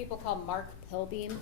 people called Mark Pilbeam.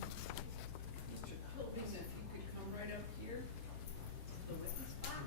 Mr. Pilbeam, if you could come right up here to the witness box.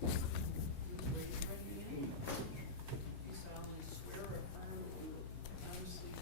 Please raise your right hand. You solemnly swear or affirm that you will honestly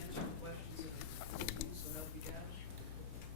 answer questions of you, so help you God.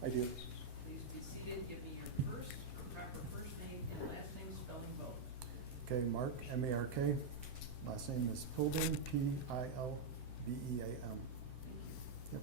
I do. Please be seated. Give me your proper first name and last name, spelling both. Okay, Mark, M-A-R-K. Last name is Pilbeam, P-I-L-B-E-A-M. Thank you. Yep.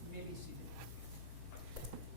You may be seated.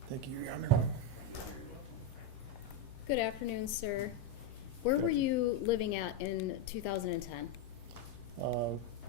Thank you, Your Honor. You're very welcome. Good afternoon, sir. Where Good were you living at in 2010?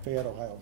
Fayette, Ohio.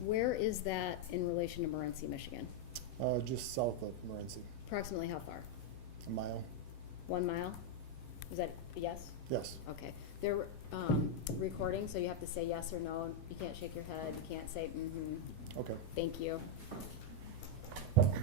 Where is that in relation to Morenci, Michigan? Just south of Morenci. Approximately how far? A mile? 1 mile? Is that a yes? Yes. Okay. They're recording, so you have to say yes or no. You can't shake your head. You can't say mm-hmm. Okay. Thank you.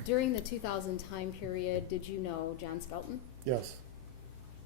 During the 2000 time period, did you know John Skelton? Yes.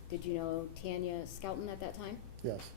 Did you know Tanya Skelton at that time? Yes.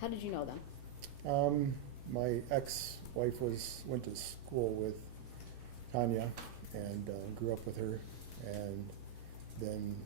How did you know them? My ex-wife went to school with Tanya and grew up with her, and then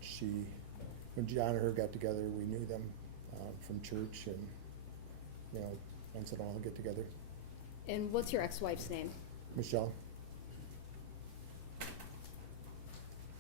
when John and her got together, we knew them from church, and once in a while get together. And what's your ex-wife's name? Michelle.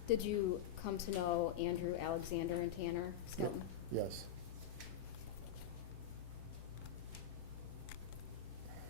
Did you come to know Andrew, Alexander, and Tanner Skelton? Yes.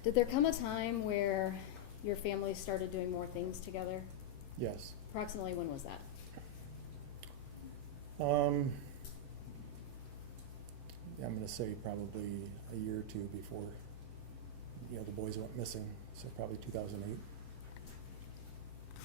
Did there come a time where your families started doing more things together? Yes. Approximately when was that? Yeah, I'm gonna say probably a year or two before, the boys went missing, so probably 2008. You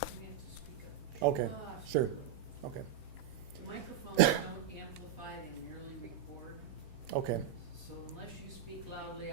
have to speak up. Okay, sure, okay, The microphones don't amplify, they merely record, okay. so unless you speak loudly,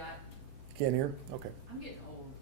Can't hear? Okay. I'm getting old.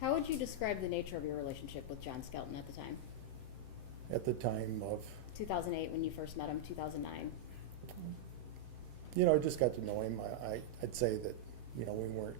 How would you describe the nature of your relationship with John Skelton at the time? At the time of, 2008 when you first met him, 2009. I just got to know him. I'd say that, we weren't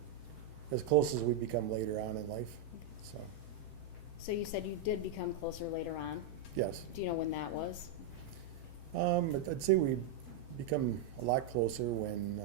as close as we become later on in life, so, So you said you did become closer later on. yes. Do you know when that was? I'd say we become a lot closer when,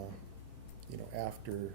after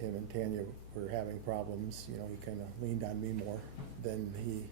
him and Tanya were having problems, he kind of leaned on me more than he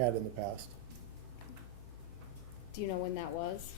had in the past. Do you know when that was?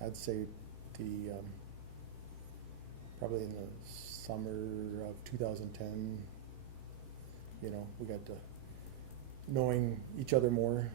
I'd say probably in the summer of 2010, we got to knowing each other more.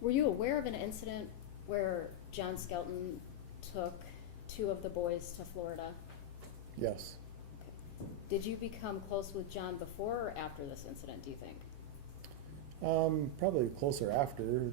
Were you aware of an incident where John Skelton took 2 of the boys to Florida? Yes. Did you become close with John before or after this incident, do you think? Probably closer after,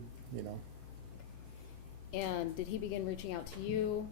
And did he begin reaching out to you?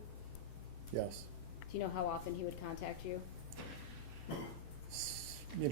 yes. Do you know how often he would contact you?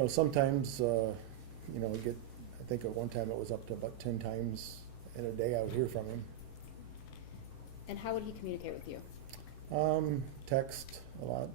Sometimes, I think at one time it was up to about 10 times in a day I would hear from him. And how would he communicate with you? Text a lot,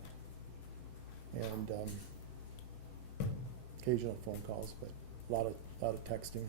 and occasional phone calls, but a lot of texting.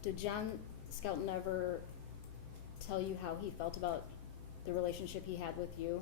Did John Skelton ever tell you how he felt about the relationship he had with you?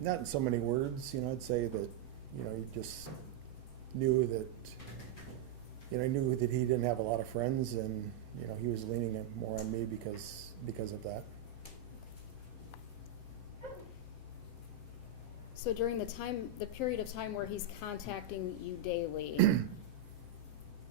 Not in so many words, I'd say that, he just knew that, I knew that he didn't have a lot of friends, and, he was leaning more on me because of that. So during the period of time where he's contacting you daily,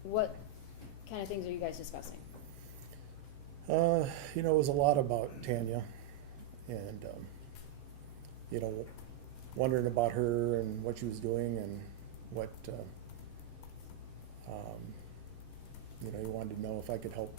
what kind of things are you guys discussing? It was a lot about Tanya, and, you know, wondering about her and what she was doing and what, you know, he wanted to know if I could help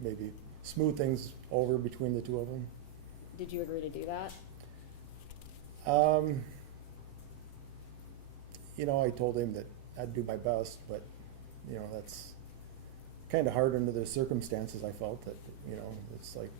maybe smooth things over between the two of them. Did you agree to do that? You know, I told him that I'd do my best, but, you know, that's kind of hard under the circumstances. I felt that, you know, it's like,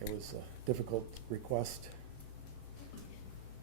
it was a difficult request.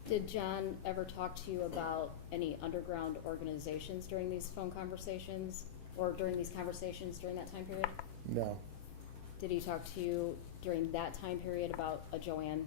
Did John ever talk to you about any underground organizations during these phone conversations, or during these conversations during that time period? No. Did he talk to you during that time period about a Joanne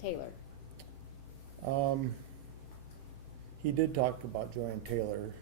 Taylor? He did talk about Joanne Taylor.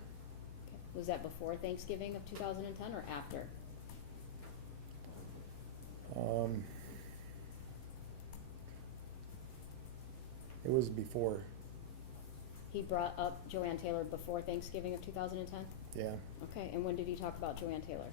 Okay. Was that before Thanksgiving of 2010 or after? It was before, He brought up Joanne Taylor before Thanksgiving of 2010? yeah. Okay, and when did he talk about Joanne Taylor?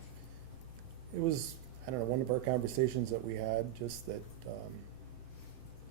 It was, I don't know, one of our conversations that we had, just that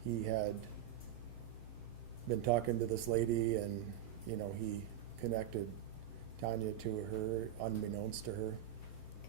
he had been talking to this lady and, you know, he connected Tanya to her unbeknownst to her,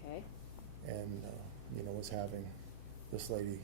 Okay, and, you know, was having this lady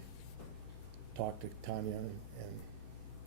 talk to Tanya and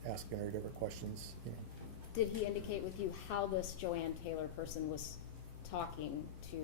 asking her different questions, you know. did he indicate with you how this Joanne Taylor person was talking to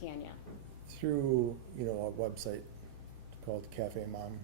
Tanya? Through, you know, a website called Cafe Mom.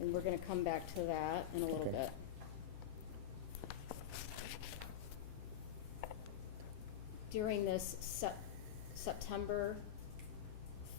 And we're gonna come back to that in a little Okay. bit. During this September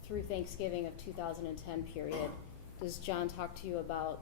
through Thanksgiving of 2010 period, does John talk to you about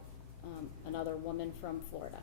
another woman from Florida?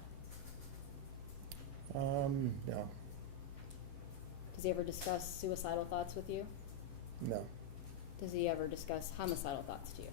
No, Does he ever discuss suicidal thoughts with you? no, Does he ever discuss homicidal thoughts to you?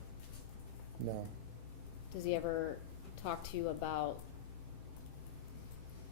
no, Does he ever talk to you about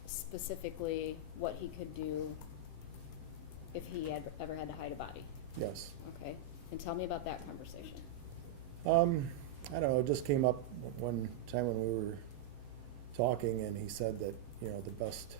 specifically what he could do if he had ever had to hide a body? yes. Okay, and tell me about that conversation. I don't know, it just came up one time when we were talking, and he said that, you know, the best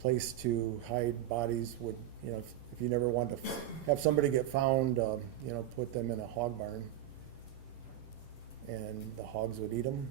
place to hide bodies would, you know, if you never want to have somebody get found, you know, put them in a hog barn, and the hogs would eat them,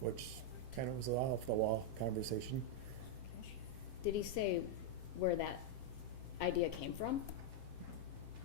which kind of was an off-the-wall conversation. Did he say where that idea came from?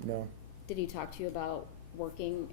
No, Did he talk to you about working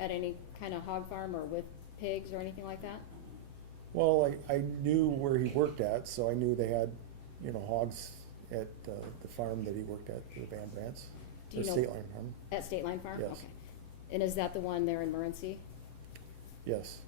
at any kind of hog farm or with pigs or anything like that? well, I knew where he worked at, so I knew they had, you know, hogs at the farm that he worked at, the Van Brandts, Do or you know- State Line Farm. At State Line Farm? Yes. Okay. And is that the one there in Morenci? Yes.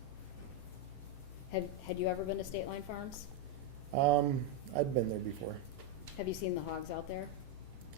Had you ever been to State Line Farms? I'd been there before. Have you seen the hogs out there?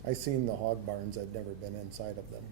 I seen the hog barns, I'd never been inside of them.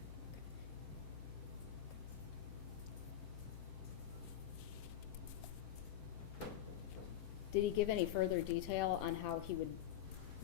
Did he give any further detail on how he would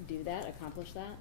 do that, accomplish that?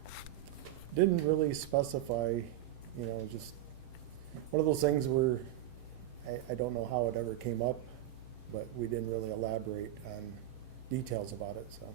Didn't really specify, you know, just one of those things where I don't know how it ever came up, but we didn't really elaborate on details about it, so.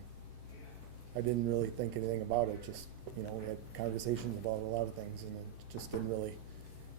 I didn't really think anything about it, just, you know, we had conversations about a lot of things, and it just didn't really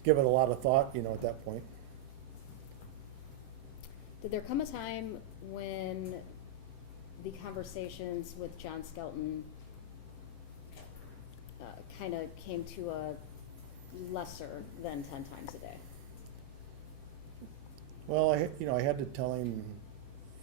give it a lot of thought, you know, at that point. Did there come a time when the conversations with John Skelton kind of came to a lesser than 10 times a day? Well, you know, I had to tell him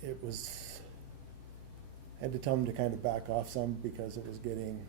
I had to tell him to kind of back off some, because it was getting,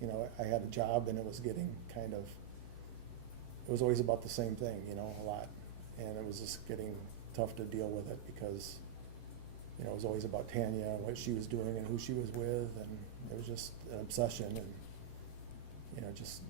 you know, I had a job and it was getting kind of, it was always about the same thing, you know, a lot. And it was just getting tough to deal with it, because, you know, it was always about Tanya, what she was doing and who she was with, and it was just an obsession, and, you know, just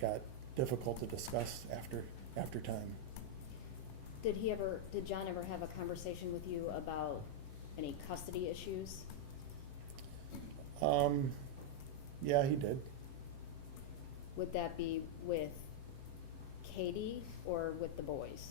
got difficult to discuss after time. Did John ever have a conversation with you about any custody issues? Yeah, he did. Would that be with Katie or with the boys?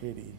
Katie.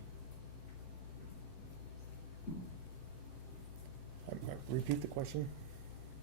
Repeat the question?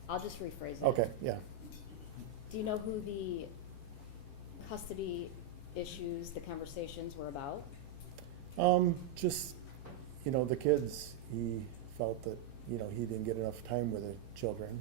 I'll just rephrase it. Okay, yeah. Do you know who the custody issues, the conversations were about? Just, the kids, he felt that, he didn't get enough time with the children.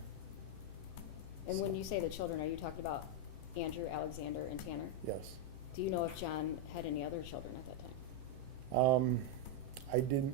And when you say the children, are you talking about Andrew, Alexander, and Tanner? Yes. Do you know if John had any other children at that time?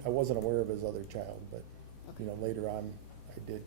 I wasn't aware of his other child, but, Okay. Later on, I did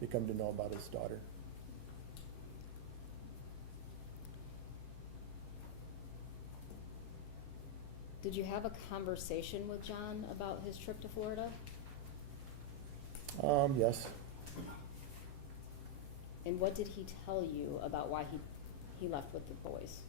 become to know about his daughter. Did you have a conversation with John about his trip to Florida? Yes. And what did he tell you about why he left with the boys?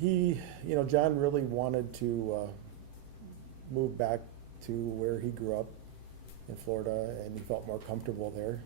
He, John really wanted to move back to where he grew up in Florida, and he felt more comfortable there.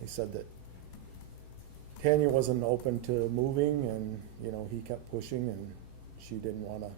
He said that Tanya wasn't open to moving, and, he kept pushing, and she didn't want to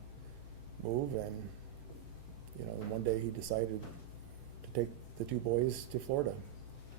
move, and, one day he decided to take the two boys to Florida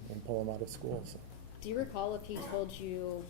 and pull them out of school, so. Do you recall if he told you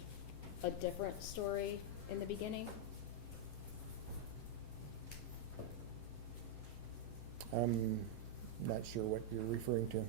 a different story in the beginning? I'm not sure what you're referring to.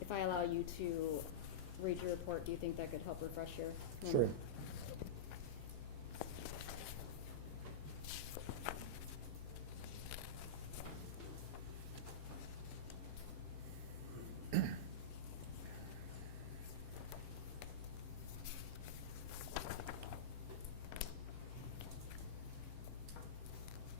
If I allow you to read your report, do you think that could help refresh your memory? Sure.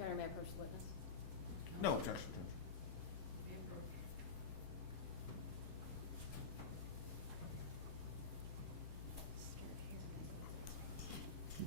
Your Honor, may I approach the witness? No objection. May approach.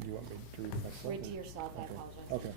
Do you want me to read it myself? Read to or- yourself, I Okay. apologize. Okay.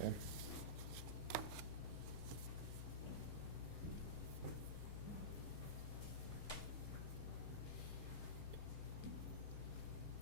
Okay.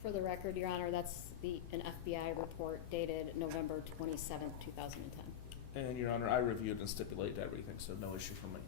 For the record, Your Honor, that's an FBI report dated November 27th, 2010. And Your Honor, I reviewed and stipulated everything, so no issue from me.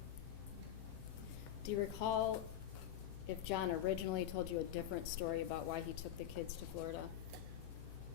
Do you recall if John originally told you a different story about why he took the kids to Florida?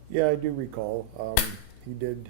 Yeah, I do recall. He did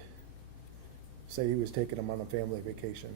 say he was taking them on a family vacation.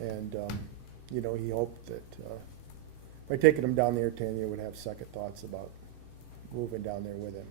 And, he hoped that by taking them down there, Tanya would have second thoughts about moving down there with him.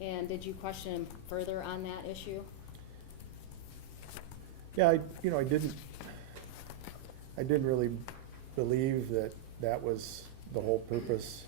And did you question him further on that issue? Yeah, I didn't really believe that was the whole purpose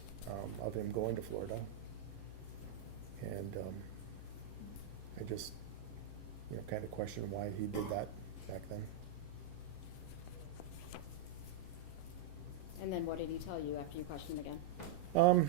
of him going to Florida. And I just, kind of questioned why he did that back then. And then what did he tell you after you questioned him again?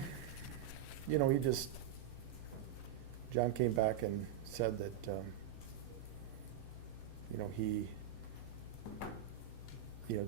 John came back and said that, he,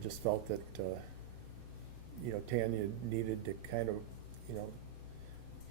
just felt that, Tanya needed to kind of,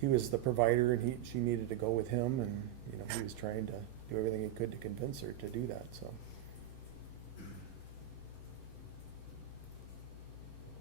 he was the provider and she needed to go with him, and, he was trying to do everything he could to convince her to do that, so.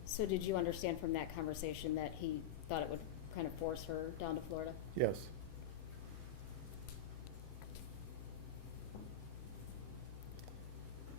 So did you understand from that conversation that he thought it would kind of force her down to Florida? Yes.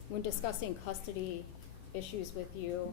When discussing custody issues with you,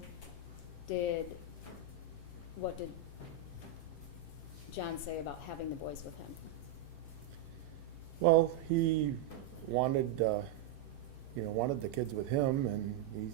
what did John say about having the boys with him? Well, he wanted, wanted the kids with him, and he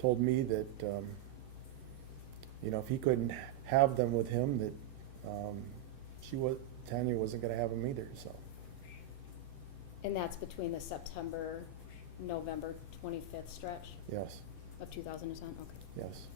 told me that, if he couldn't have them with him, that Tanya wasn't going to have them either. So And that's between the September, November 25th stretch yes, of 2010? Okay. yes.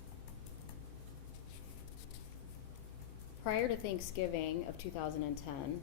Prior to Thanksgiving of 2010,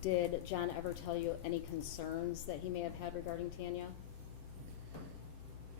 did John ever tell you any concerns that he may have had regarding Tanya?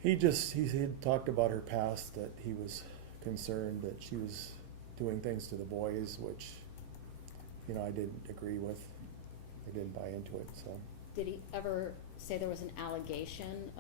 He had talked about her past, that he was concerned that she was doing things to the boys, which, I didn't agree with. I didn't buy into it, so. Did he ever say there was an allegation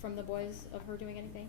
from the boys of her doing anything?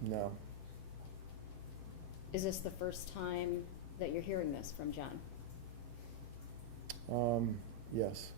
No. Is this the first time that you're hearing this from John? Yes.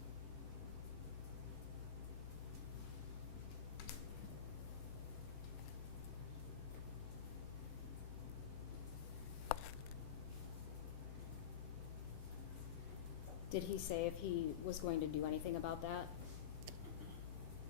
Did he say if he was going to do anything about that?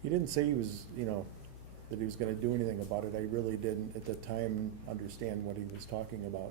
He didn't say he was, that he was gonna do anything about it. I really didn't at the time understand what he was talking about,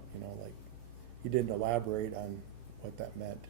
he didn't elaborate on what that meant.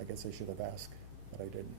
I guess I should have asked, but I didn't.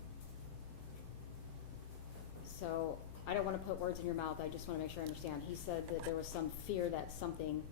So, I don't want to put words in your mouth, I just want to make sure I understand. He said that there was some fear that something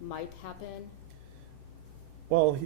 might happen. Well,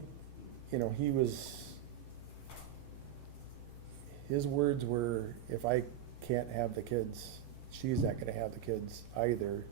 his words were, if I can't have the kids, she's not gonna have the kids either,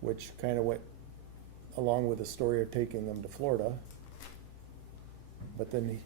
which kind of went along with the story of taking them to Florida. But then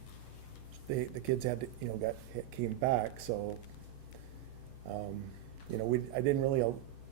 the kids had to, came back, so, I didn't really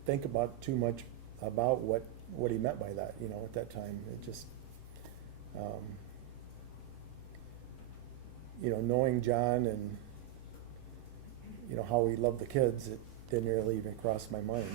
think about too much about what he meant by that, at that time. It just, knowing John and, how he loved the kids, it didn't really even cross my mind.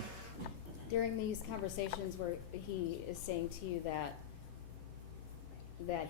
During these conversations where he is saying to you that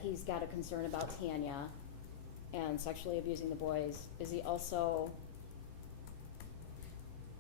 he's got a concern about Tanya and sexually abusing the boys, is he also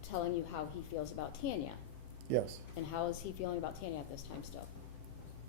telling you how he feels about Tanya? Yes. And how is he feeling about Tanya at this time still?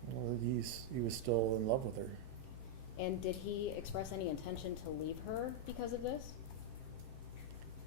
Well, he was still in love with her. And did he express any intention to leave her because of this?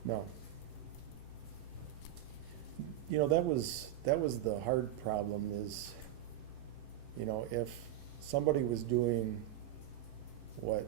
No. That was the hard problem is, if somebody was doing what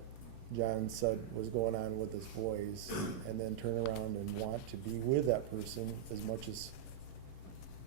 John said was going on with his boys and then turn around and want to be with that person as much as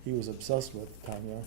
he was obsessed with Tanya,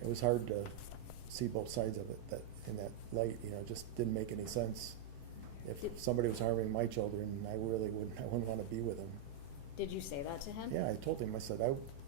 it was hard to see both sides of it that in that light, it just didn't make any sense. If somebody was harming my children, I wouldn't want to be with them. Did you say that to him? Yeah, I told him, I said,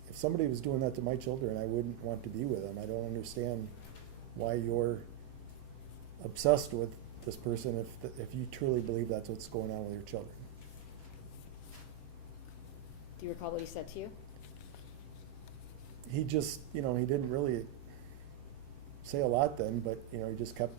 if somebody was doing that to my children, I wouldn't want to be with them. I don't understand why you're obsessed with this person if you truly believe that's what's going on with your children. Do you recall what he said to you? He just, he didn't really say a lot then, but, he just kept,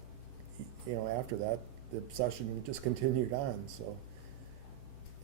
after that, the obsession just continued on, so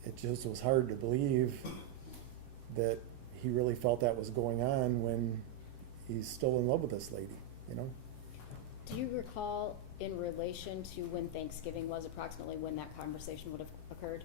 it just was hard to believe that he really felt that was going on when he's still in love with this lady, Do you recall in relation to when Thanksgiving was, approximately when that conversation would have occurred?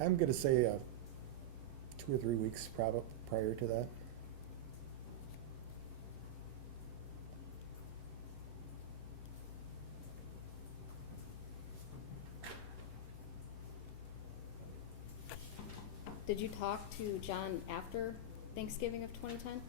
I'm gonna say 2 or 3 weeks prior to that. Did you talk to John after Thanksgiving of 2010?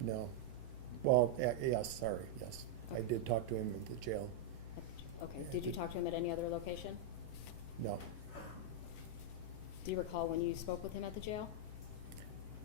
No. Well, yes, sorry, yes. I did talk to him at the jail. Okay, did you talk to him at any other location? No. Do you recall when you spoke with him at the jail?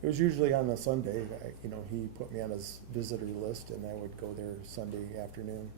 It was usually on a Sunday. He put me on his visitor list, and I would go there Sunday afternoon.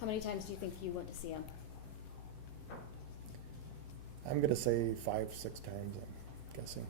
How many times do you think you went to see him? I'm gonna say 5, 6 times, I'm guessing.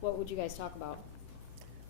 What would you guys talk about?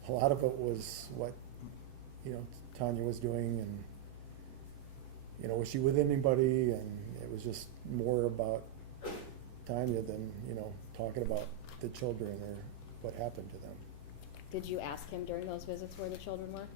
A lot of it was what, Tanya was doing, and, was she with anybody, and it was just more about Tanya than, talking about the children or what happened to them. Did you ask him during those visits where the children were?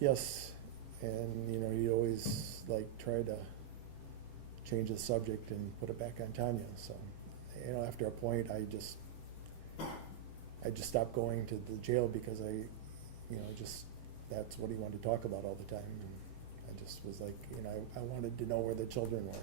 Yes, and, he always, try to change the subject and put it back on Tanya, so, after a point, I just stopped going to the jail because that's what he wanted to talk about all the time, and I just was like, I wanted to know where the children were.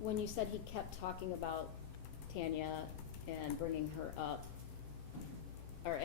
When you said he kept talking about Tanya and bringing her up, are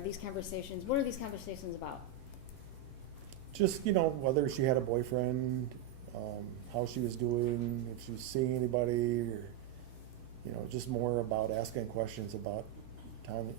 these conversations, what are these conversations about? Just, whether she had a boyfriend, how she was doing, if she was seeing anybody, or, just more about asking questions about Tanya,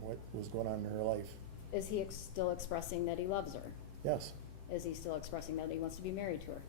what was going on in her life. Is he still expressing that he loves her? Yes. Is he still expressing that he wants to be married to her?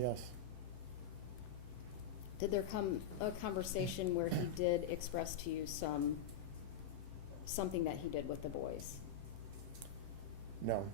Yes. Did there come a conversation where he did express to you something that he did with the boys? No.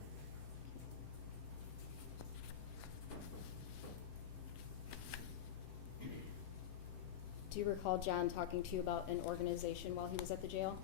Do you recall John talking to you about an organization while he was at the jail?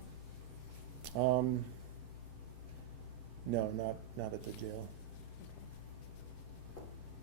No, not at the jail.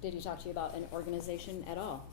Did he talk to you about an organization at all?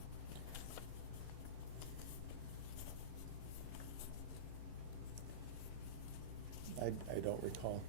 I don't recall.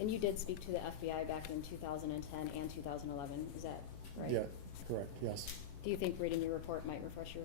And you did speak to the FBI back in 2010 and 2011, is that right? Yeah, correct, yes. Do you think reading your report might refresh your?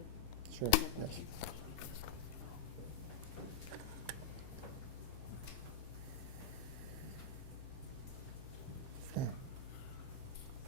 Sure, yes. Go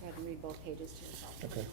ahead and read both pages to yourself. Okay.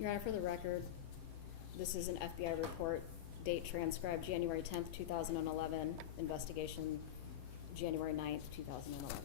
Your Honor, for the record, this is an FBI report, date transcribed January 10th, 2011, investigation January 9th, 2011.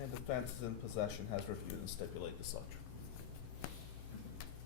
And defense is in possession, has reviewed and stipulated as such.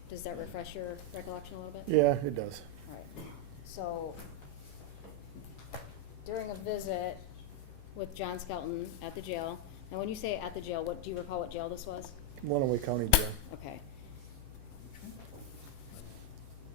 Does that refresh your recollection a little bit? Yeah, it does. All right. So, during a visit with John Skelton at the jail, now when you say at the jail, do you recall what jail this was? Monterey County Jail. Okay.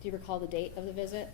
Do you recall the date of the visit?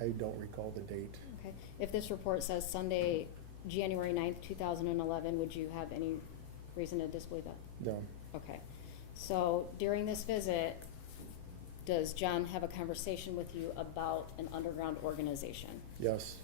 I don't recall the date. Okay. If this report says Sunday, January 9th, 2011, would you have any reason to disbelieve that? No. Okay. So during this visit, does John have a conversation with you about an underground organization? Yes.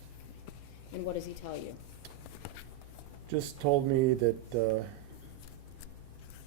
And what does he tell you? Just told me that,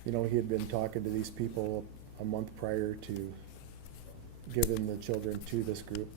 he had been talking to these people a month prior to giving the children to this group,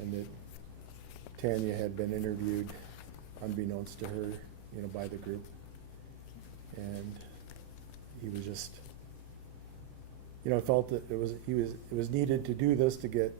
and that Tanya had been interviewed unbeknownst to her, by the group. And he was just, you know, felt that it was needed to do this to get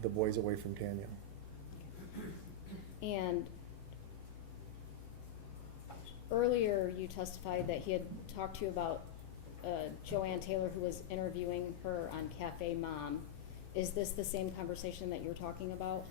the boys away from Tanya. And earlier you testified that he had talked to you about Joanne Taylor, who was interviewing her on Cafe Mom. Is this the same conversation that you're talking about?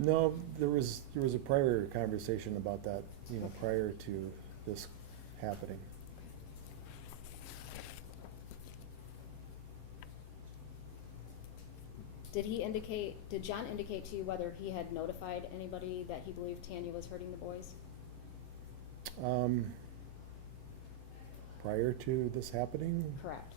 No, there was a prior conversation about that, you know, prior to this happening. Did John indicate to you whether he had notified anybody that he believed Tanya was hurting the boys? Prior to this happening, Correct.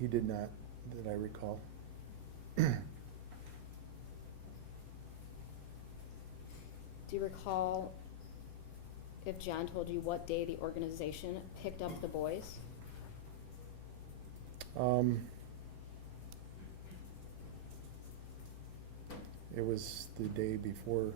he did not, that I recall. Do you recall if John told you what day the organization picked up the boys? It was the day before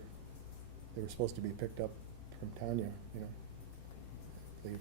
they were supposed to be picked up from Tanya, you know, I believe.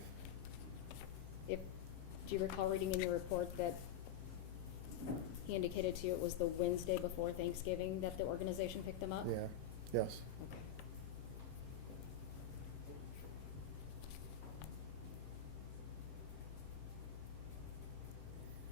Do you recall reading in your report that he indicated to you it was the Wednesday before Thanksgiving that the organization picked them up? Yeah, yes. Okay.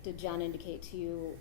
Did John indicate to you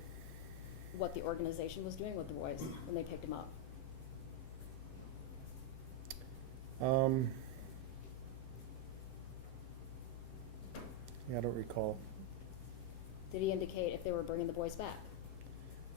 what the organization was doing with the boys when they picked them up? Yeah, I don't recall. Did he indicate if they were bringing the boys back?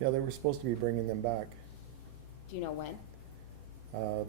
Yeah, they were supposed to be bringing them back, Do you know when?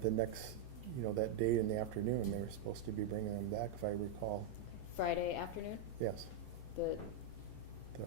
the next, you know, that day in the afternoon, they were supposed to be bringing them back, if I recall. Friday afternoon? Yes, The the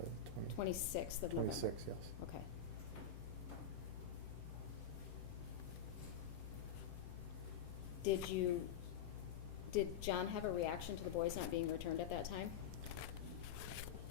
26th of November? 26, yes. Okay. Did John have a reaction to the boys not being returned at that time?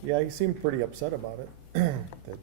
Yeah, he seemed pretty upset about it, that,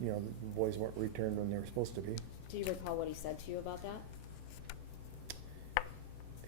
you know, the boys weren't returned when they were supposed to be. Do you recall what he said to you about that?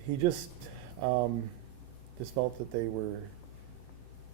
He just felt that they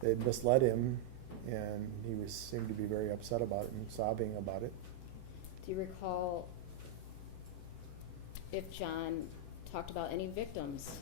had misled him, and he seemed to be very upset about it and sobbing about it. Do you recall if John talked about any victims?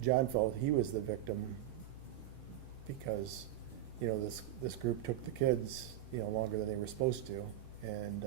John felt he was the victim because, you know, this group took the kids, you know, longer than they were supposed to, and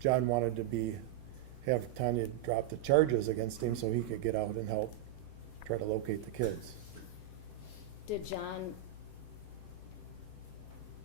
John wanted to have Tanya drop the charges against him so he could get out and help try to locate the kids. Did John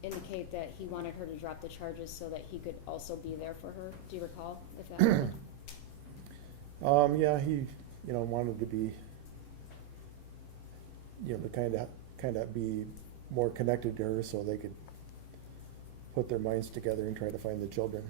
indicate that he wanted her to drop the charges so that he could also be there for her? Do you recall if that happened? Yeah, he, you know, wanted to be, you know, to kind of be more connected to her so they could put their minds together and try to find the children.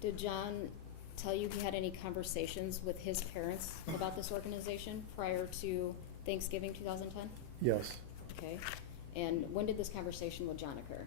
Did John tell you he had any conversations with his parents about this organization prior to Thanksgiving 2010? Yes. Okay. And when did this conversation with John occur?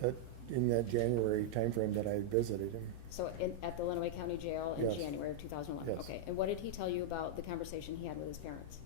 That in that January timeframe that I visited him. So at the Lenawee County Jail in Yes. January of 2011? Yes. Okay. And what did he tell you about the conversation he had with his parents?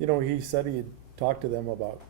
You know, he said he had talked to them about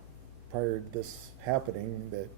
prior to this happening that,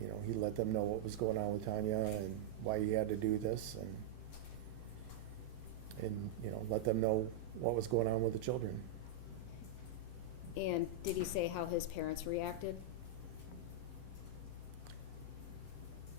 you know, he let them know what was going on with Tanya and why he had to do this and, you know, let them know what was going on with the children. And did he say how his parents reacted?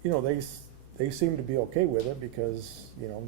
You know, they seemed to be okay with it because, you know,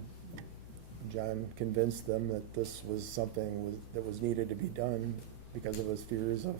John convinced them that this was something that was needed to be done because of his fears of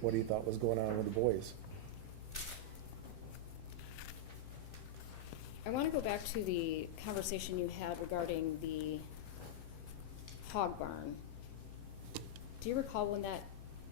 what he thought was going on with the boys. I want to go back to the conversation you had regarding the hog barn. Do you recall when that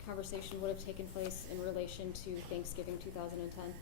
conversation would have taken place in relation to Thanksgiving 2010?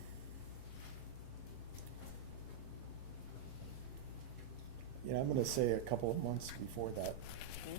Yeah, I'm gonna say a couple of months before that. Okay.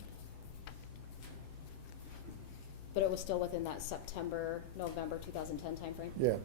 But it was still within that September, November 2010 timeframe? Yeah.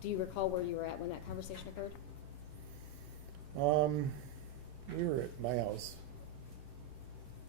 Do you recall where you were at when that conversation occurred? We were at my house,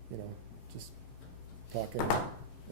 you know, just talking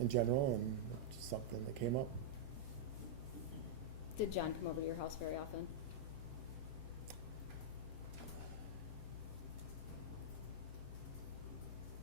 in general, and just something that came up. Did John come over to your house very often?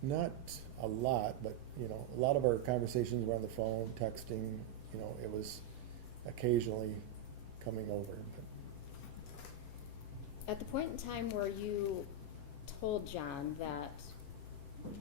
Not a lot, but, you know, a lot of our conversations were on the phone, texting, you know, it was occasionally coming over, but At the point in time where you told John that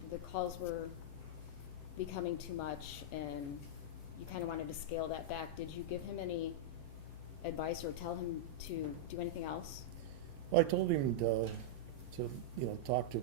the calls were becoming too much and you kind of wanted to scale that back, did you give him any advice or tell him to do anything else? well, I told him to, you know, talk to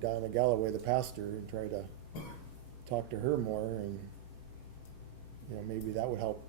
Donna Galloway, the pastor, and try to talk to her more, and, you know, maybe that would help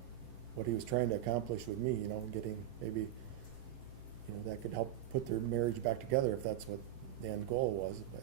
what he was trying to accomplish with me, you know, getting, maybe, you know, that could help put their marriage back together if that's what the end goal was, but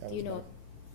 that Do you was my.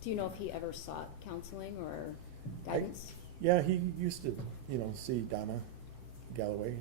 do you know if he ever sought counseling or guidance? Yeah, he used to, you know, see Donna Galloway,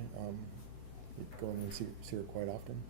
he'd go in and see her quite often.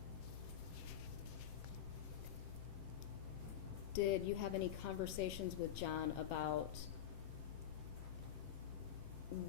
Did you have any conversations with John about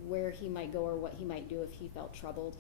where he might go or what he might do if he felt troubled?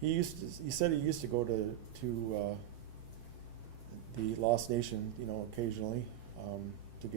He said he used to go to the Lost Nation, you know, occasionally, to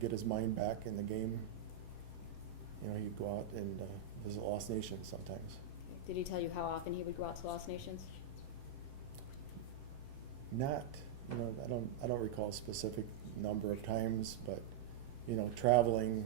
get his mind back in the game. You know, he'd go out and visit Lost Nation sometimes. Did he tell you how often he would go out to Lost Nations? Not, you know, I don't recall a specific number of times, but, you know, traveling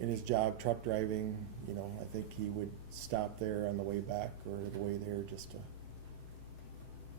in his job, truck driving, you know, I think he would stop there on the way back or the way there just to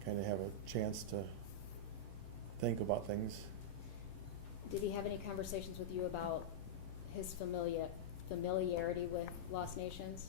kind of have a chance to think about things. Did he have any conversations with you about his familiarity with Lost Nations?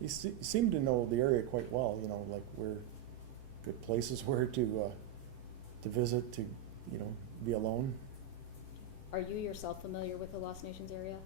He seemed to know the area quite well, you know, like where good places were to visit, to, you know, be alone. Are you yourself familiar with the Lost Nations area?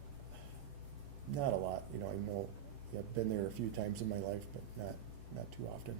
Not a lot, you know, I know, yeah, I've been there a few times in my life, but not too often.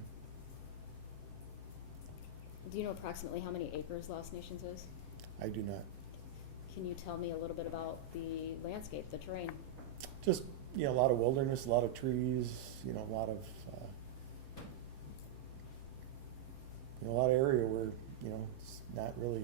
Do you know approximately how many acres Lost Nations is? I do not. Can you tell me a little bit about the landscape, the terrain? Just, you know, a lot of wilderness, a lot of trees, you know, a lot of area where, you know, it's not really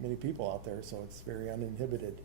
many people out there, so it's very uninhibited.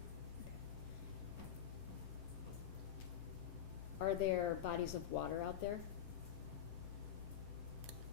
Are there bodies of water out there,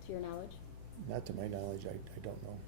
to your knowledge? Not to my knowledge, I don't know.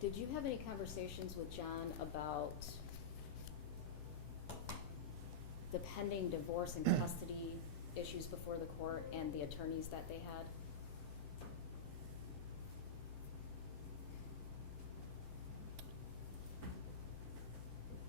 Did you have any conversations with John about the pending divorce and custody issues before the court and the attorneys that they had?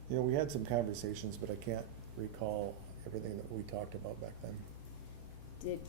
You know, we had some conversations, but I can't recall everything that we talked about back then.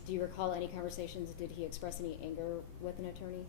Do you recall any conversations? Did he express any anger with an attorney?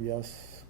Yes.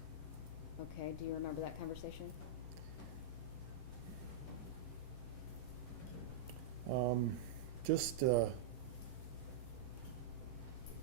Okay, do you remember that conversation? Just, I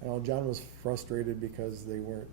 know John was frustrated because they weren't,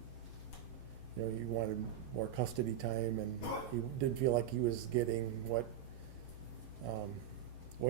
you know, he wanted more custody time, and he didn't feel like he was getting what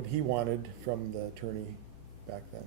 he wanted from the attorney back then.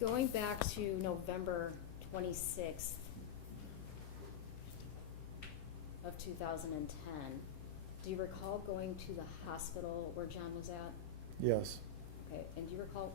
Going back to November 26th of 2010, do you recall going to the hospital where John was at? Yes. Okay, and do you recall,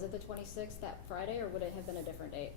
was it the 26th, that Friday, or would it have been a different date?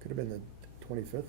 Could have been the 25th.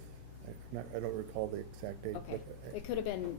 I don't recall the exact date. Okay, but it could have been,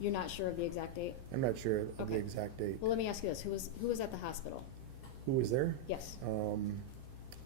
you're not sure of the exact date? I'm not sure of the Okay. exact date. Well, let me ask you this, who was at the hospital? Who was there? Yes,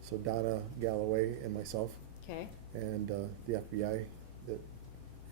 So Donna Galloway and myself, okay. and the FBI, the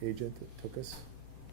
agent that took us.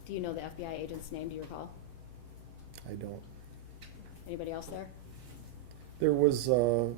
Do you know the FBI agent's name, do you recall? I don't. Anybody else there? There was a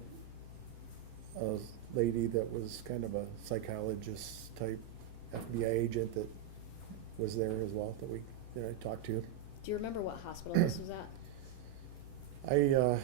lady that was kind of a psychologist type FBI agent that was there as well that I talked to. Do you remember what hospital this was at? I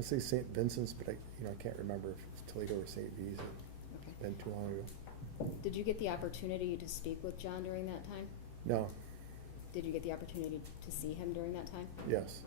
say St. Vincent's, but I can't remember if it's Toledo or St. V's. It's Okay. been too long ago. Did you get the opportunity to speak with John during that time? No, Did you get the opportunity to see him during that time? yes.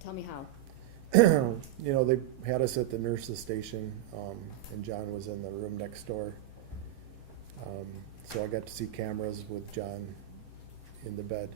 Tell me how. They had us at the nurse's station, and John was in the room next door. So I got to see cameras with John in the bed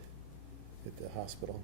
at the hospital.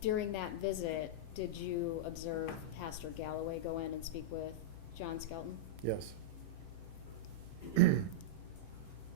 During that visit, did you observe Pastor Galloway go in and speak with John Skelton? Yes.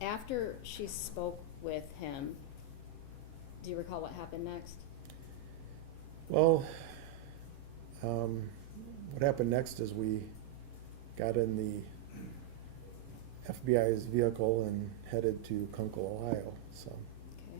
After she spoke with him, do you recall what happened next? Well, what happened next is we got in the FBI's vehicle and headed to Kunkel, Ohio, so Okay.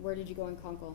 Where did you go in Kunkel?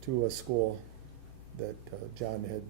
to a school that John had,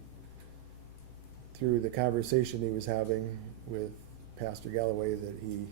through the conversation he was having with Pastor Galloway, that he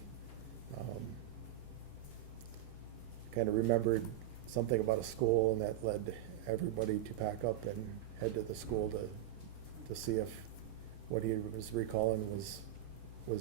kind of remembered something about a school, and that led everybody to pack up and head to the school to see if what he was recalling was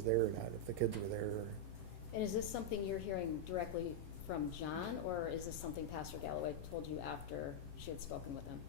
there or not, if the kids were there. And is this something you're hearing directly from John, or is this something Pastor Galloway told you after she had spoken with him?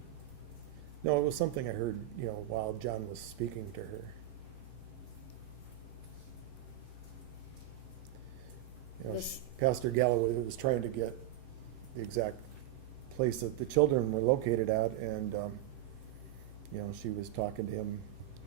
No, it was something I heard, while John was speaking to her. This- Pastor Galloway was trying to get the exact place that the children were located at, and she was talking to him,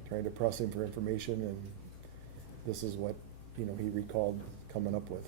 trying to press him for information, and this is what he recalled coming up with.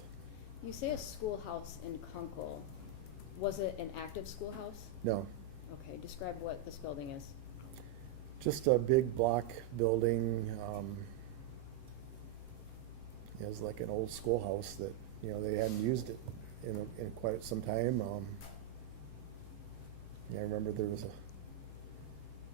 You say a schoolhouse in Kunkel. Was it an active schoolhouse? No, Okay, describe what this building is. just a big block building. It was like an old schoolhouse that they hadn't used it in quite some time. I remember there was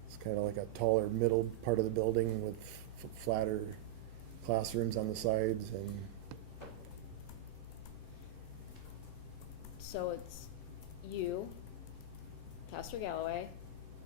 it's kind of like a taller middle part of the building with flatter classrooms on the sides, and So it's you, Pastor Galloway,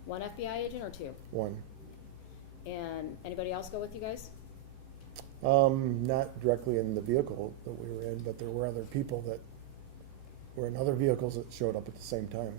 one FBI agent or two? one. And anybody else go with you guys? Not directly in the vehicle that we were in, but there were other people that were in other vehicles that showed up at the same time.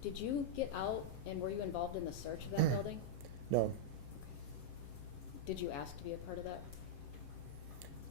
Did you get out and were you involved in the search of that building? No, Did you ask to be a part of that?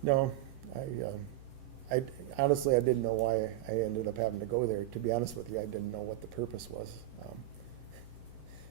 no, I honestly, I didn't know why I ended up having to go there. To be honest with you, I didn't know what the purpose was.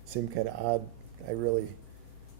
Seemed kind of odd. I really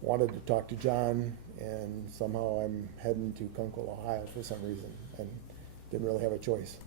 wanted to talk to John, and somehow I'm heading to Kunkel, Ohio for some reason, and didn't really have a choice.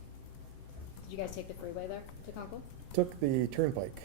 Did you guys take the freeway there to Kunkel? Took the turnpike.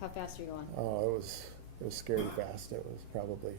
How fast are you going? Oh, it was scary fast. It was probably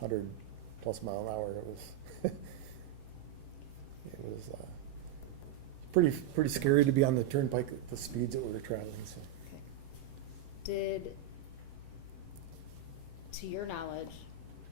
100 plus mile an hour. It was it was pretty scary to be on the turnpike at the speeds that we were traveling. So Okay. To your knowledge,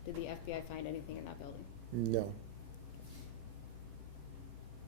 did the FBI find anything in that building? no.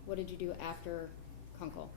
What did you do after Kunkel?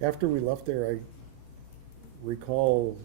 After we left there, I recall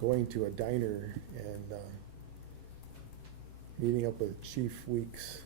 going to a diner and meeting up with Chief Weeks.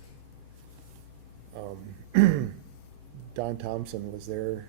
Don Thompson was there,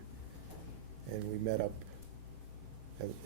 and we met up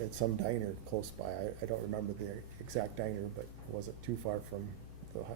at some diner close by. I don't remember the exact diner, but it wasn't too far from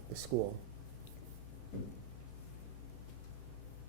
the school.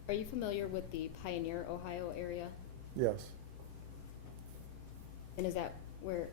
Are you familiar with the Pioneer, Ohio area? Yes, And is that where,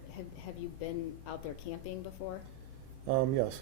have you been out there camping before? yes,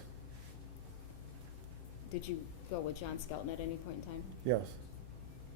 Did you go with John Skelton at any point in time? yes.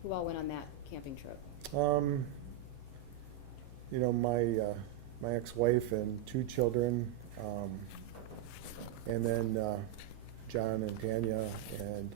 Who all went on that camping trip? You know, my ex-wife and 2 children, and then John and Tanya and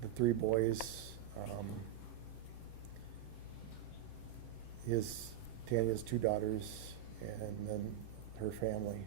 the 3 boys. Tanya's 2 daughters, and then her family.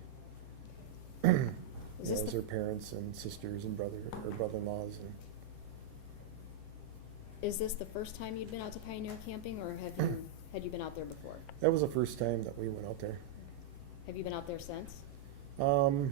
Is this It was the- her parents and sisters and brother-in-laws. And Is this the first time you'd been out to Pioneer camping, or had you been out there before? that was the first time that we went out there. Have you been out there since? Went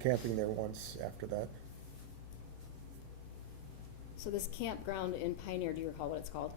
camping there once after that. So this campground in Pioneer, do you recall what it's called?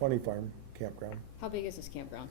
Funny Farm Campground. How big is this campground?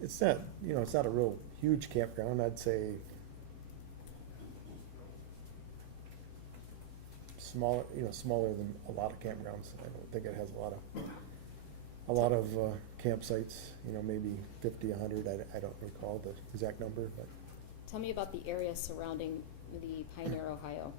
It's not, it's not a real huge campground. I'd say smaller than a lot of campgrounds. I don't think it has a lot of campsites, maybe 50, 100. I don't recall the exact number, but Tell me about the area surrounding the Pioneer, Ohio.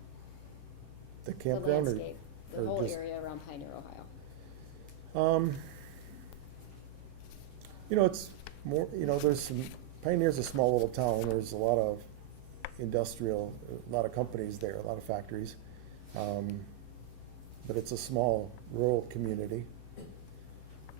the The campground landscape, the or whole just- area around Pioneer, Ohio. It's more, Pioneer's a small little town. There's a lot of a lot of companies there, a lot of factories. But it's a small rural community.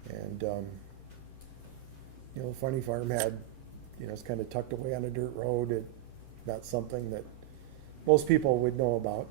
And, Funny Farm it's kind of tucked away on a dirt road. Not something that most people would know about.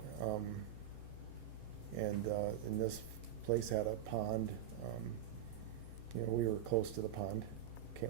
And this place had a pond. We were close to the pond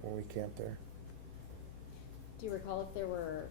when we camped there. Do you recall if there were,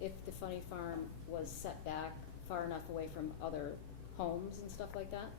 if the Funny Farm was set back far enough away from other homes and stuff like that?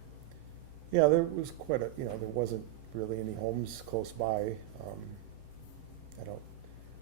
Yeah, there was there wasn't really any homes close by.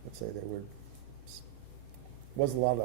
Let's say there wasn't a lot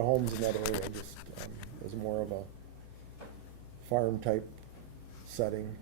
of homes in that area. Just it was more of a farm type setting.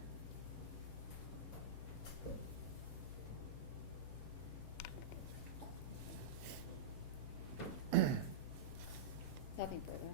Nothing further.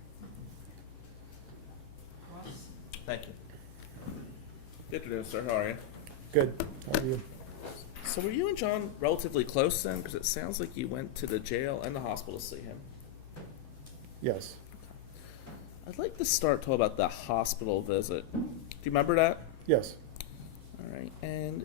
Ross? Thank you. Good afternoon, sir. How are you? Good. How are you? So were you and John relatively close then? Because it sounds like you went to the jail and the hospital to see him. Yes. I'd like to start talking about the hospital visit. Do you remember that? Yes. All right. And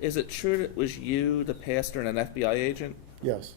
is it true that it was you, the pastor, and an FBI agent? Yes.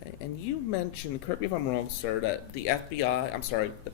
Okay. And you mentioned, correct me if I'm wrong, sir, that the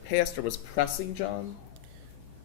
pastor was pressing John?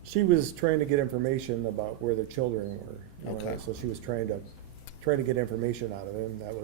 She was trying to get information about where their children were. Okay. So she was trying to get information out of him. That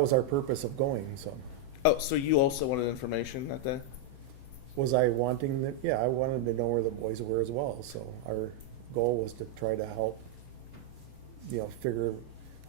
was our purpose of going. So Oh, so you also wanted information that day? was I wanting that? Yeah, I wanted to know where the boys were as well. So our goal was to try to help,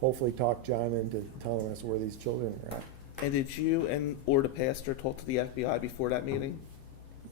hopefully talk John into telling us where these children were at. And did you or the pastor talk to the FBI before that meeting?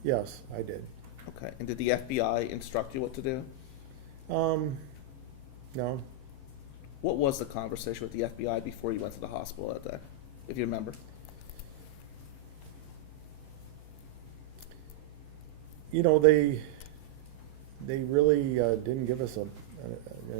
Yes, I did. Okay. And did the FBI instruct you what to do? No. What was the conversation with the FBI before you went to the hospital that day, if you remember? They really didn't give us an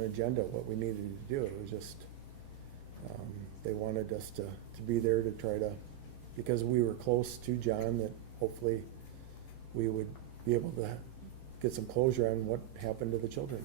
agenda what we needed to do. It was just they wanted us to be there to try to, because we were close to John, that hopefully we would be able to get some closure on what happened to the children.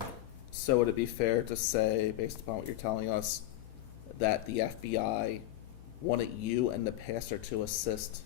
So would it be fair to say, based upon what you're telling us, that the FBI wanted you and the pastor to assist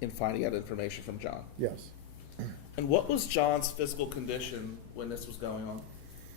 in finding out information from John? Yes. And what was John's physical condition when this was going on?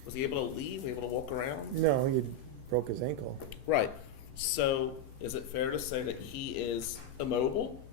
Was he able to leave? Was he able to walk around? No, he'd broke his ankle. Right. So is it fair to say that he is immobile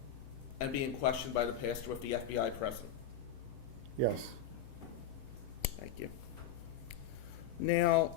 and being questioned by the pastor with the FBI present? Yes. Thank you. Now,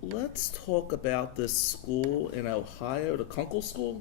let's talk about this school in Ohio, the Kunkel School.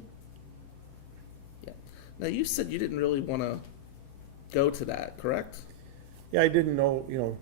Yeah. Now, you said you didn't really want to go to that, correct? Yeah, I didn't know,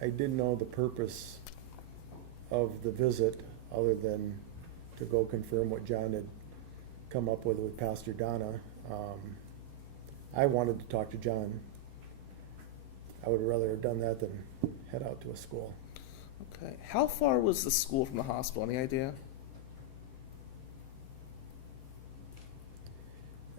I didn't know the purpose of the visit other than to go confirm what John had come up with Pastor Donna. I wanted to talk to John. I would rather have done that than head out to a school. Okay. How far was the school from the hospital? Any idea?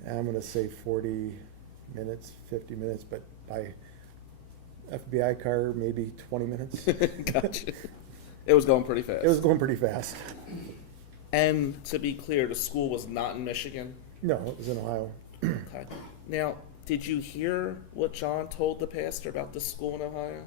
I'm going to say 40 minutes, 50 minutes, but by FBI car, maybe 20 minutes. Gotcha. It was going pretty fast. It was going pretty fast. And to be clear, the school was not in Michigan? No, it was in Ohio. Okay. Now, did you hear what John told the pastor about this school in Ohio?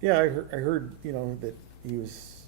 Yeah, I heard, that he was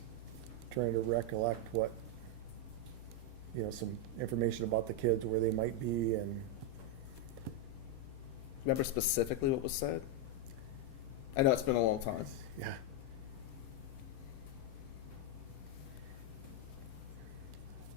trying to recollect what, some information about the kids, where they might be, and Remember specifically what was said? I know it's been a long time. yeah.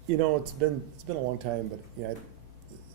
It's been a long time, but I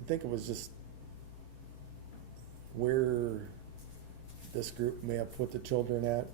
think it was just where this group may have put the children at.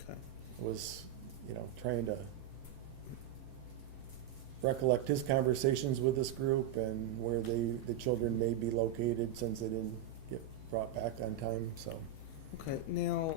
Okay. It was, trying to recollect his conversations with this group and where the children may be located since they didn't get brought back on time. So Okay. Now,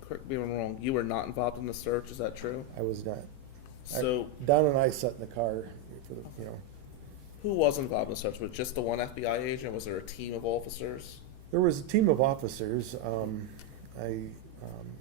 correct me if I'm wrong. You were not involved in the search. Is that true? I was not. So, Don and I sat in the car for the, who was involved in the search? Was it just the one FBI agent? Was there a team of officers? There was a team of officers. I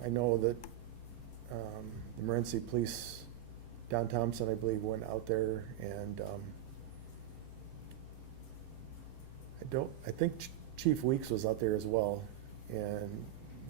know that the Morenci Police, Don Thompson, I believe, went out there, and I think Chief Weeks was out there as well,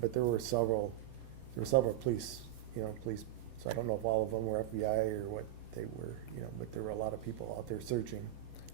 but there were several police, police. So I don't know if all of them were FBI or what they were, but there were a lot of people out there searching.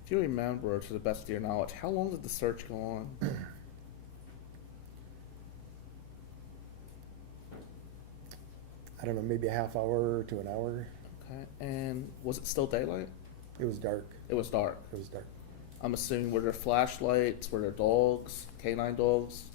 Do you remember, to the best of your knowledge, how long did the search go on? I don't know, maybe a half hour to an hour. Okay. And was it still daylight? It was dark. It was dark. It was dark. I'm assuming, were there flashlights? Were there dogs? Canine dogs?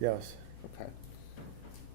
Yes. Okay.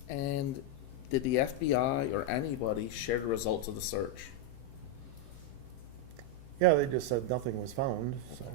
And did the FBI or anybody share the results of the search? Yeah, they just said nothing was found. So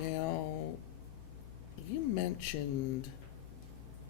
Now, you mentioned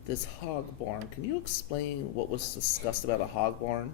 this hog barn. Can you explain what was discussed about a hog barn?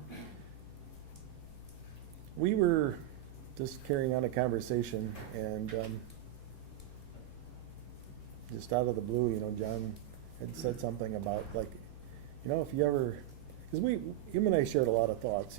we were just carrying on a conversation, and just out of the blue, John had said something about, like, if you ever, because him and I shared a lot of thoughts,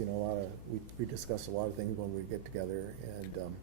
we discussed a lot of things when we get together, and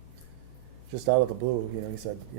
just out of the blue, he said, if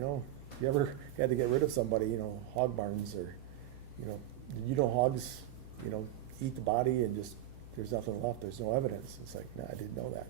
you ever had to get rid of somebody, hog barns, or, hogs, eat the body and just, there's nothing left, there's no evidence. It's like, no, I didn't know that,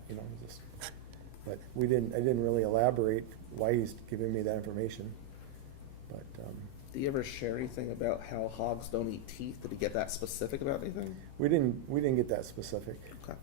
but I didn't really elaborate why he's giving me that information, but, Do you ever share anything about how hogs don't eat teeth? Did he get that specific about anything? we didn't get that specific. Okay.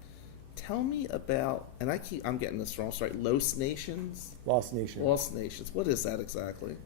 Tell me about, and I'm getting this wrong, sorry, Los Nations? Lost Nation. Lost Nations. What is that exactly?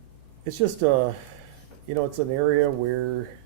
It's just it's an area where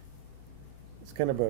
it's kind of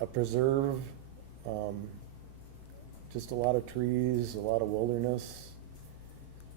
a preserve, just a lot of trees, a lot of wilderness.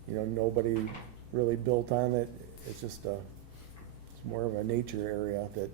Nobody really built on it. It's just it's more of a nature area that,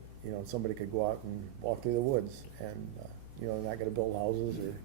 somebody could go out and walk through the woods, and, they're not gonna build houses, or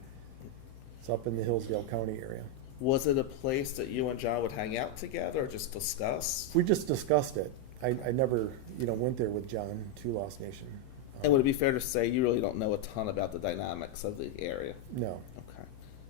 it's up in the Hillsdale County area. Was it a place that you and John would hang out together or just discuss? We just discussed it. I never, went there with John to Lost Nation. And would it be fair to say you really don't know a ton about the dynamics of the area? No. Okay.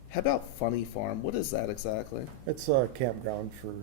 How about Funny Farm? What is that exactly? It's a campground for,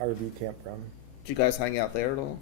RV campground. Did you guys hang out there at all?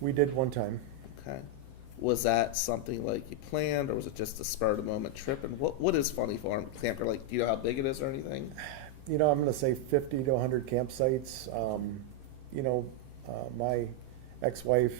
We did one time. Okay. Was that something like you planned, or was it just a spur of the moment trip? And what is Funny Farm Camper like? Do you know how big it is or anything? You know, I'm gonna say 50 to 100 campsites. You know, my ex-wife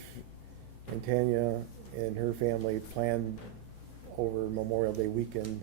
and Tanya and her family planned over Memorial Day weekend,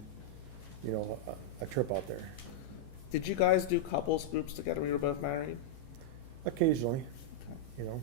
you know, a trip out there. Did you guys do couples groups together when you were both married? Occasionally, Okay. you know,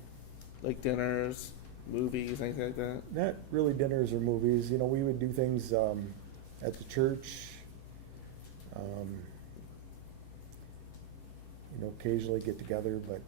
Like dinners, movies, anything like that? not really dinners or movies. You know, we would do things at the church. You know, occasionally get together, but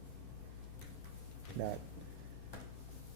not,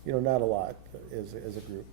you know, not a lot as a group.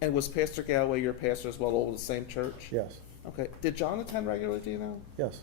And was Pastor Galway your pastor as well, all the same church? Yes, Okay. Did John attend regularly, do you know? yes,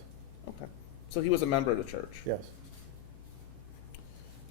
Okay. So he was a member of the church? yes.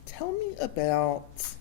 Tell me about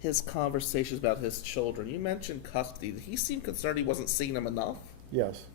his conversations about his children. You mentioned custody. Did he seem concerned he wasn't seeing them enough? Yes,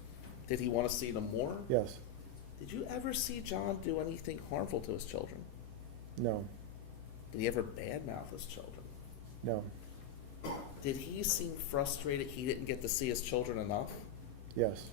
Did he want to see them more? yes, Did you ever see John do anything harmful to his children? no, Did he ever badmouth his children? no, Did he seem frustrated he didn't get to see his children enough? yes.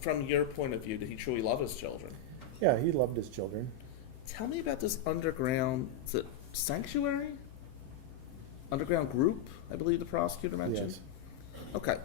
From your point of view, did he truly love his children? Yeah, he loved his children. Tell me about this underground, is it sanctuary? Underground group, I believe the prosecutor mentioned? Yes. Okay.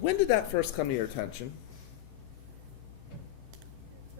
When did that first come to your attention?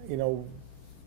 You know,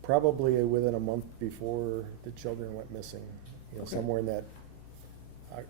probably within a month before the children went missing, you know, Okay. somewhere in that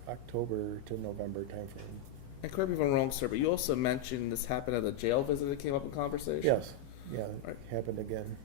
October to November timeframe. And correct me if I'm wrong, sir, but you also mentioned this happened at a jail visit that came up in conversation? Yes, yeah, it Right. happened again.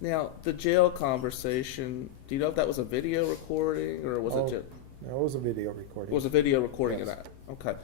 Now, the jail conversation, do you know if that was a video recording or was Oh, it just? No, it was a video recording. It was a video recording of Yes. that. Okay.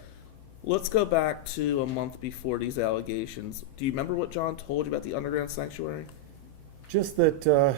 Let's go back to a month before these allegations. Do you remember what John told you about the underground sanctuary? Just that,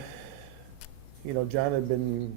you know, John had been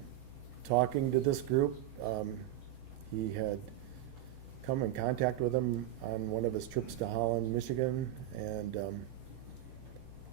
talking to this group. He had come in contact with them on one of his trips to Holland, Michigan, and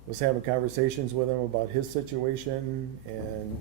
was having conversations with him about his situation, and,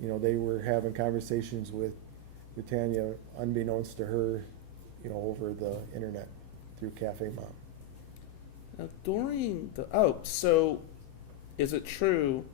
you know, they were having conversations with Tanya, unbeknownst to her, you know, over the internet through Cafe Mom. Now, so is it true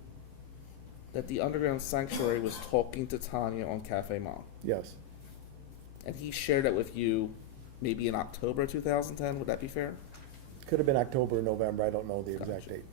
that the underground sanctuary was talking to Tanya on Cafe Mom? Yes, And he shared that with you maybe in October 2010? Would that be fair? could have been October or November, I don't know the exact Gotcha. date.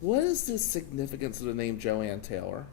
What is the significance of the name Joanne Taylor?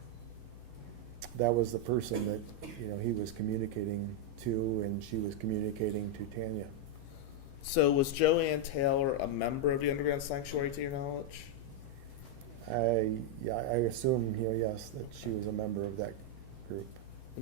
That was the person that, you know, he was communicating to, and she was communicating to Tanya. So was Joanne Taylor a member of the underground sanctuary to your knowledge? I assume, you know, yes, that she was a member of that group.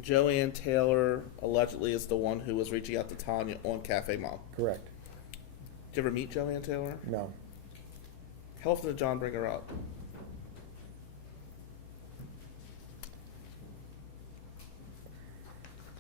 Joanne Taylor allegedly is the one who was reaching out to Tanya on Cafe Mom. Correct. Did you ever meet Joanne Taylor? No, How often did John bring her up?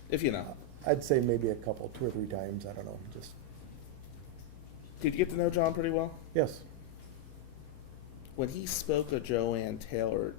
If you know. I'd say maybe a couple, 2 or 3 times, I don't know, just, Did you get to know John pretty well? yes. When he spoke of Joanne Taylor,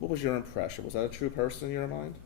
what was your impression? Was that a true person in your mind?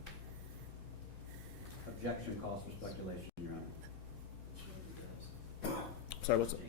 Objection calls for speculation, Your Honor. Sorry, what's it?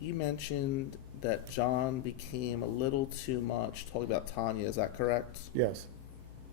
You mentioned that John became a little too much talking about Tanya. Is that correct? Yes.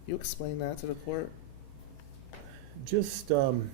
You explain that to the court? Just, you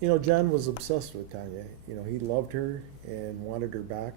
know, John was obsessed with Tanya. You know, he loved her and wanted her back.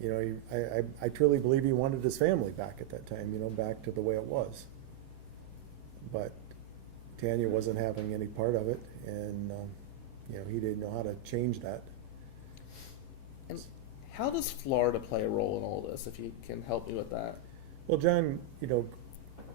You know, I truly believe he wanted his family back at that time, you know, back to the way it was. But Tanya wasn't having any part of it, and, you know, he didn't know how to change that. And how does Florida play a role in all this, if you can help me with that? Well, John, you know,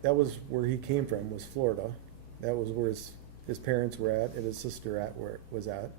that was where he came from, was Florida. That was where his parents were at and his sister was at.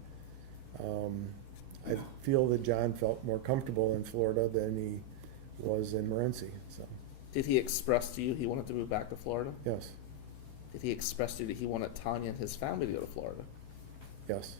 I feel that John felt more comfortable in Florida than he was in Morenci, so, Did he express to you he wanted to move back to Florida? yes. did he express to you that he wanted Tanya and his family to go to Florida? Yes,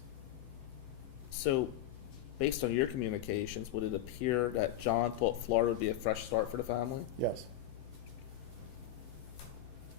So, based on your communications, would it appear that John thought Florida would be a fresh start for the family? yes.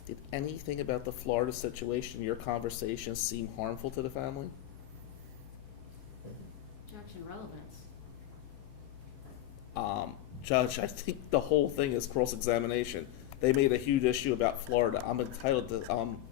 Did anything about the Florida situation, your conversations, seem harmful to the family? Objection relevance. Judge, I think the whole thing is cross-examination. They made a huge issue about Florida. I'm entitled to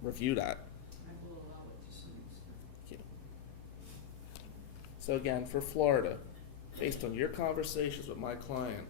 review that. I will allow it to some extent. Thank you. So again, for Florida, based on your conversations with my client,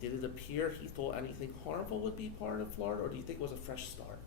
did it appear he thought anything harmful would be part of Florida, or do you think it was a fresh start?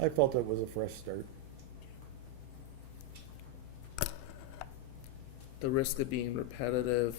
I felt it was a fresh start. The risk of being repetitive,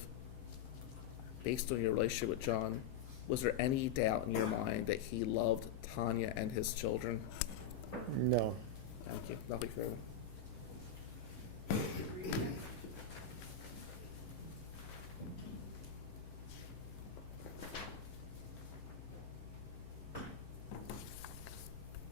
based on your relationship with John, was there any doubt in your mind that he loved Tanya and his children? No, Thank you. Nothing further.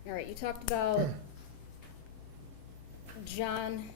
All right, you talked about John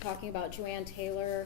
talking about Joanne Taylor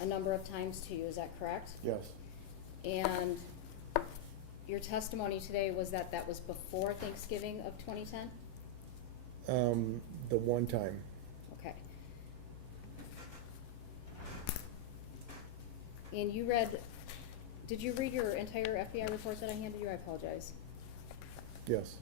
a number of times to you, is that correct? yes, And your testimony today was that that was before Thanksgiving of 2010? the one time, Okay. And you read, did you read your entire FBI report that I handed you? I apologize. yes.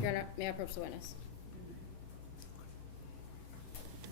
Your Honor, may I approach the witness?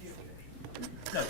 Any objection? No.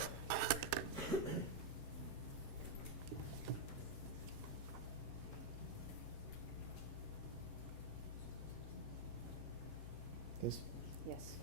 This, Yes.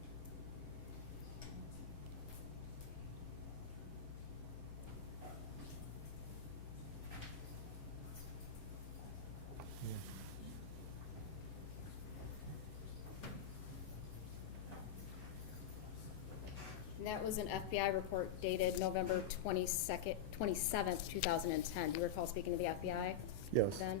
And that was an FBI report dated November 27th, 2010. Do you recall speaking to the FBI yes, then?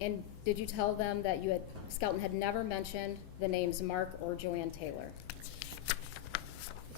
And did you tell them that Skelton had never mentioned the names Mark or Joanne Taylor?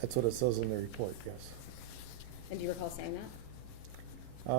that's what it says in the report, yes. And do you recall saying that?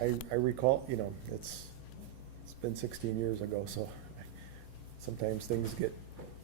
I recall, you know, it's been 16 years ago, so sometimes things get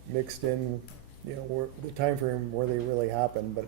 mixed in, you know, where, the time frame where they really happen, but,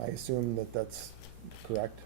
I assume that that's correct.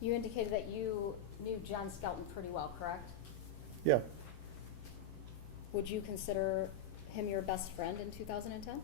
You indicated that you knew John Skelton pretty well, correct? Yeah, Would you consider him your best friend in 2010?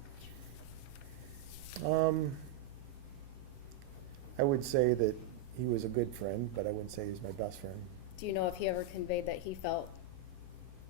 I would say that he was a good friend, but I wouldn't say he's my best friend. Do you know if he ever conveyed that he felt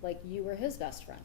like you were his best friend?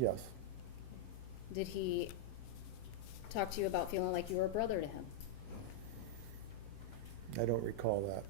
Yes, Did he talk to you about feeling like you were a brother to him? I don't recall that.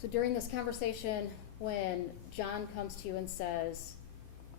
So during this conversation, when John comes to you and says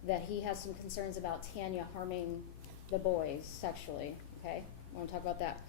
that he has some concerns about Tanya harming the boys sexually, okay? I want to talk about that.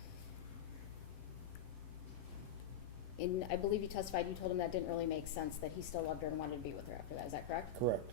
And I believe you testified, you told him that didn't really make sense, that he still loved her and wanted to be with her after that, is that correct? Correct.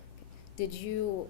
Did you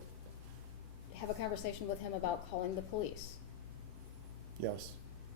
have a conversation with him about calling the police, Yes.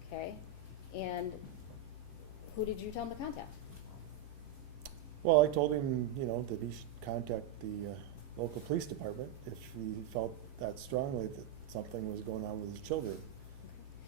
okay? And who did you tell him to contact? Well, I told him, you know, that he should contact the local police department if he felt that strongly that something was going on with his children.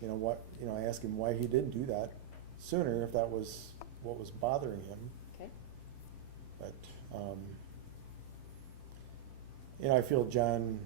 You know, I asked him why he didn't do that sooner, if that was what was bothering him. Okay. But, you know, I feel John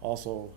also,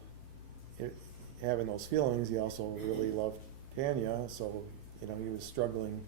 having those feelings, he also really loved Tanya, so, you know, he was struggling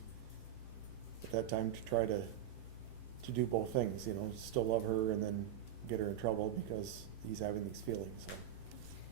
at that time to try to do both things, you know, still love her and then get her in trouble because he's having these feelings, so.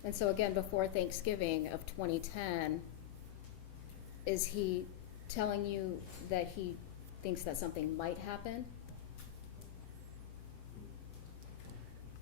And so again, before Thanksgiving of 2010, is he telling you that he thinks that something might happen?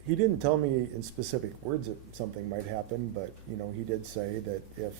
He didn't tell me in specific words that something might happen, but, he did say that if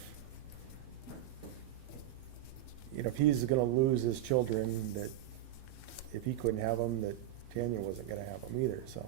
he's gonna lose his children, that if he couldn't have them, that Tanya wasn't gonna have them either, so.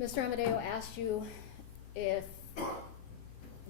Mr. Amadeo asked you if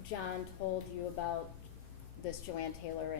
John told you about this Joanne Taylor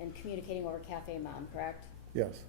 and communicating over Cafe Mom, correct? Yes,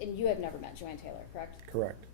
And you have never met Joanne Taylor, correct? correct,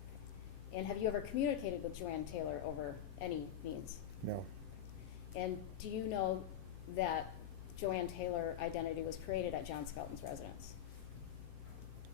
And have you ever communicated with Joanne Taylor over any means? no, And do you know that Joanne Taylor identity was created at John Skelton's residence?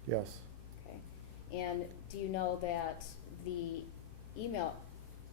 yes, Okay. And do you know that the email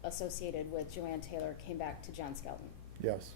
associated with Joanne Taylor came back to John Skelton? yes,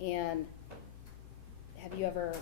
And have you ever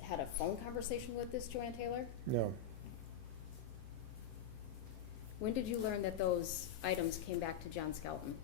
had a phone conversation with this Joanne Taylor? no. When did you learn that those items came back to John Skelton?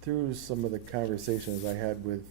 Through some of the conversations I had with,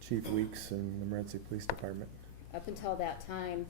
Chief Weeks in the Morenci Police Department. Up until that time,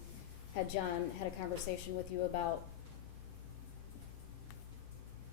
had John had a conversation with you about,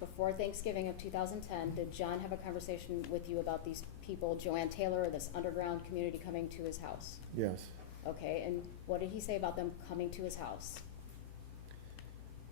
before Thanksgiving of 2010, did John have a conversation with you about these people, Joanne Taylor, or this underground community coming to his house? Yes, Okay, and what did he say about them coming to his house?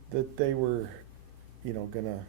that they were, gonna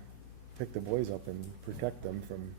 pick the boys up and protect them from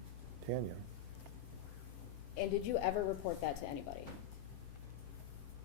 Tanya. And did you ever report that to anybody?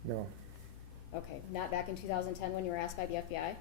No, Okay, not back in 2010 when you were asked by the FBI?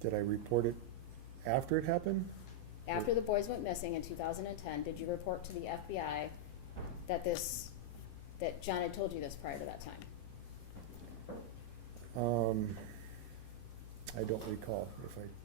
did I report it after it happened? After the boys went missing in 2010, did you report to the FBI that that John had told you this prior to that time? I don't recall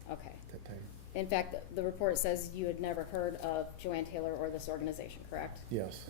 Okay. that time. In fact, the report says you had never heard of Joanne Taylor or this organization, correct? Yes,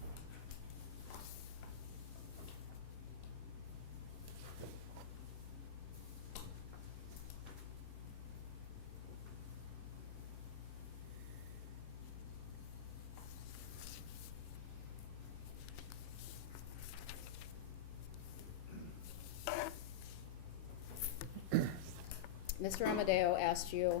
Mr. Amadeo asked you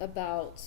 about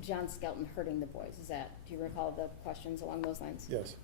John Skelton hurting the boys. Do you recall the questions along those lines? yes.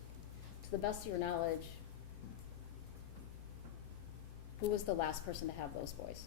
To the best of your knowledge, who was the last person to have those boys?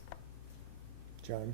John?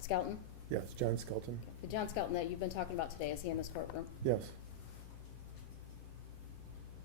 Skelton? Yes, John Skelton? The John Skelton that you've been talking about today, is he in this courtroom? Yes,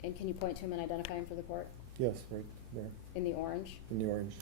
And can you point to him and identify him for the court? yes, right there, In the orange? in the orange.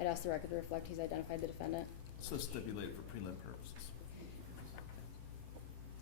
I'd ask the record to reflect he's identified the defendant. So stipulated for prelim purposes.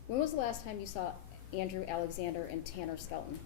When was the last time you saw Andrew Alexander and Tanner Skelton?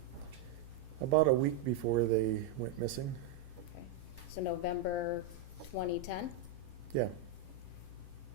About a week before they went missing. Okay. So November 2010? Yeah,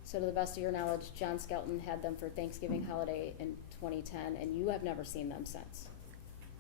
So to the best of your knowledge, John Skelton had them for Thanksgiving holiday in 2010, and you have never seen them since.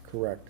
correct.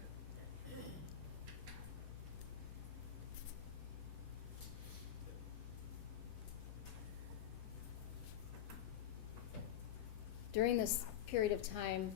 During this period of time,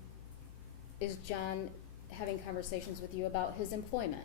is John having conversations with you about his employment?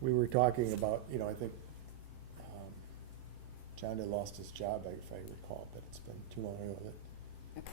We were talking about, I think, John had lost his job, if I recall, but it's been too long ago that, Okay.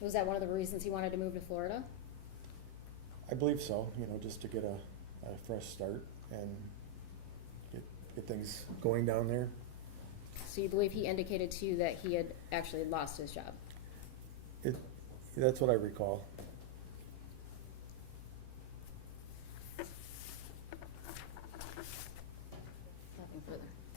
Was that one of the reasons he wanted to move to Florida? I believe so, just to get a fresh start and get things going down there. So you believe he indicated to you that he had actually lost his job? That's what I recall.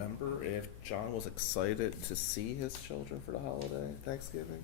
remember if John was excited to see his children for the holiday, Thanksgiving?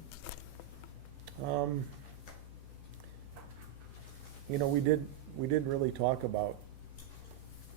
You know, we did really talk about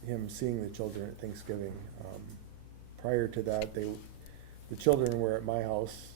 him seeing the children at Thanksgiving. Prior to that, the children were at my house.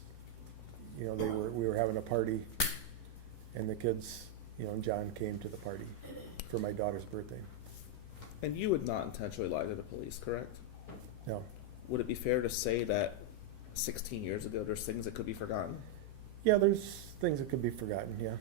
You know, we were having a party, and the kids, you know, and John came to the party for my daughter's birthday. And you would not intentionally lie to the police, correct? No, Would it be fair to say that 16 years ago, there's things that could be forgotten? yeah, there's things that could be forgotten, yeah.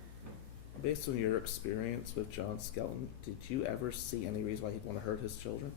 Based on your experience with John Skelton, did you ever see any reason why he'd want to hurt his children?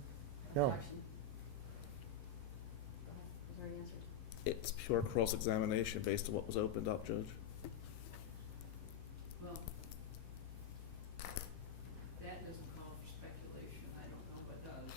No, Objection. Go ahead. Was there an answer? It's pure cross-examination based on what was opened up, Judge. Well, that doesn't call for speculation, I don't know what does.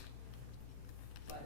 But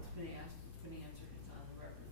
it's been asked, it's been answered, it's on the record.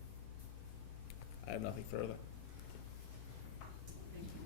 I have nothing further. Thank you.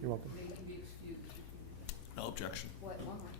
you're welcome. They can be excused if you do that. No objection. What, one more?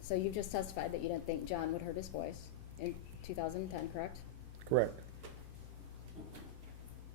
So you've just testified that you didn't think John would hurt his boys in 2010, correct? Correct.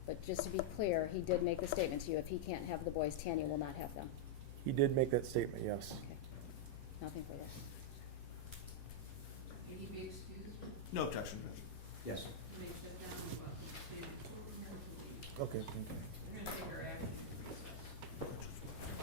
But just to be clear, he did make the statement to you, if he can't have the boys, Tanya will not have them. He did make that statement, yes. Okay. Nothing further. Can he be excused? No objection, Judge. Yes. Can they sit down and welcome the state children here to leave? Okay, thank you. We're gonna take our action.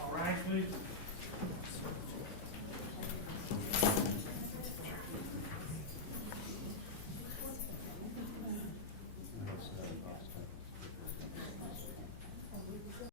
All right, please.